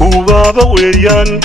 وبابا ويان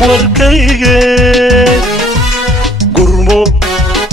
والكيجي قرمو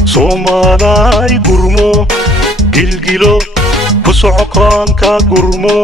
صومالاي قرمو جلجلو كسعقانكا قرمو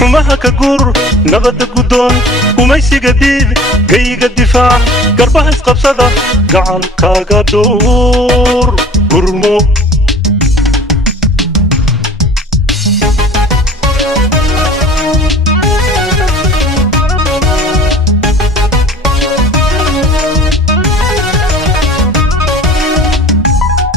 حماها كقر نبت قدون وميسي قديد جيجا الدفاع قربها اسقب صدا قعل كاقدور قرمو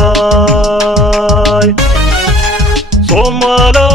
Somalay, Somalay,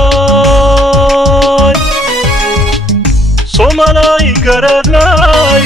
Somalay garanay,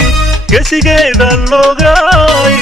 geesigeeda logay,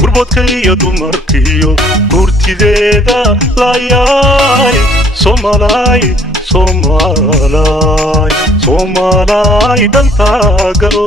gurbodkaiyo dumarkiyo gurtideeda layay, Somalay, Somalay, Somalay danta garo.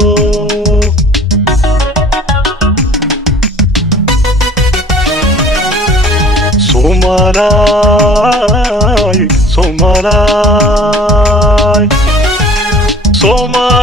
Somalay, Somalay, Somalay,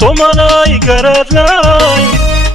Somalay garanay,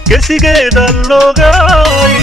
geesigeeda logay,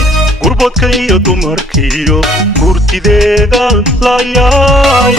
gurbodkaiyo dumarkiyo gurtideeda layay,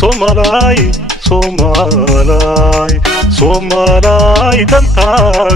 Somalay, Somalay, Somalay danta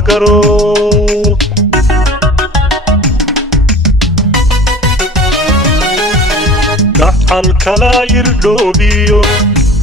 garo. الكلا يردوبيو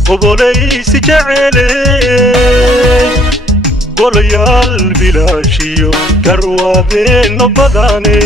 وبوليس جعلي قولي البلاشيو كروابين نبضاني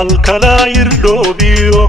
الكلا يردوبيو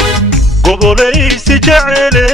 وبوليس جعلي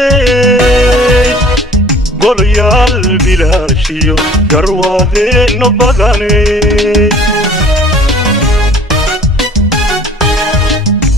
قولي البلاشيو كروابين نبضاني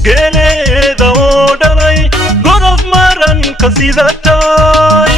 geeleeda oo dhalay gorof maran ka sidatay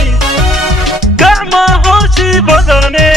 gacma hoosi badane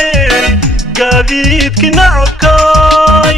gaadiidki nacabkay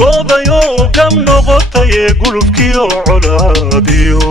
goobayo gam noqotaye gulufkiyo colaadiyo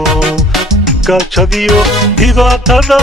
gaajadiyo dhibaatada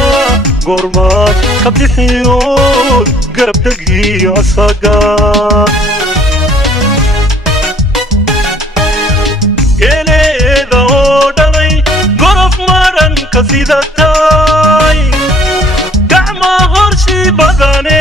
goormaad ka bixiyo garabdegii asaga geeleeda oo dhalay gorof maran ka sidatay gacma horsi badane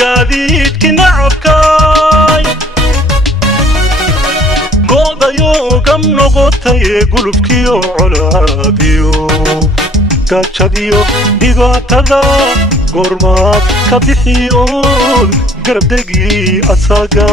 gaadiidki nacabkay goodayo gam noqotaye gulufkiyo colaadiyo gaajadiyo dhibaatada goormaad ka bixiyo garabdegii asaga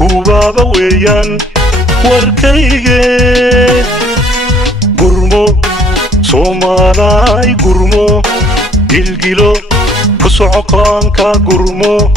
وبابا ويان والكيجي قرمو صومالاي قرمو جلجلو كسعقانكا قرمو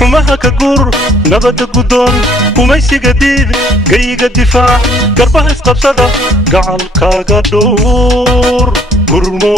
حماها كقر نبت قدون وميسي قديد جيجا الدفاع قربها اسقب صدا قعل كاقدور قرمو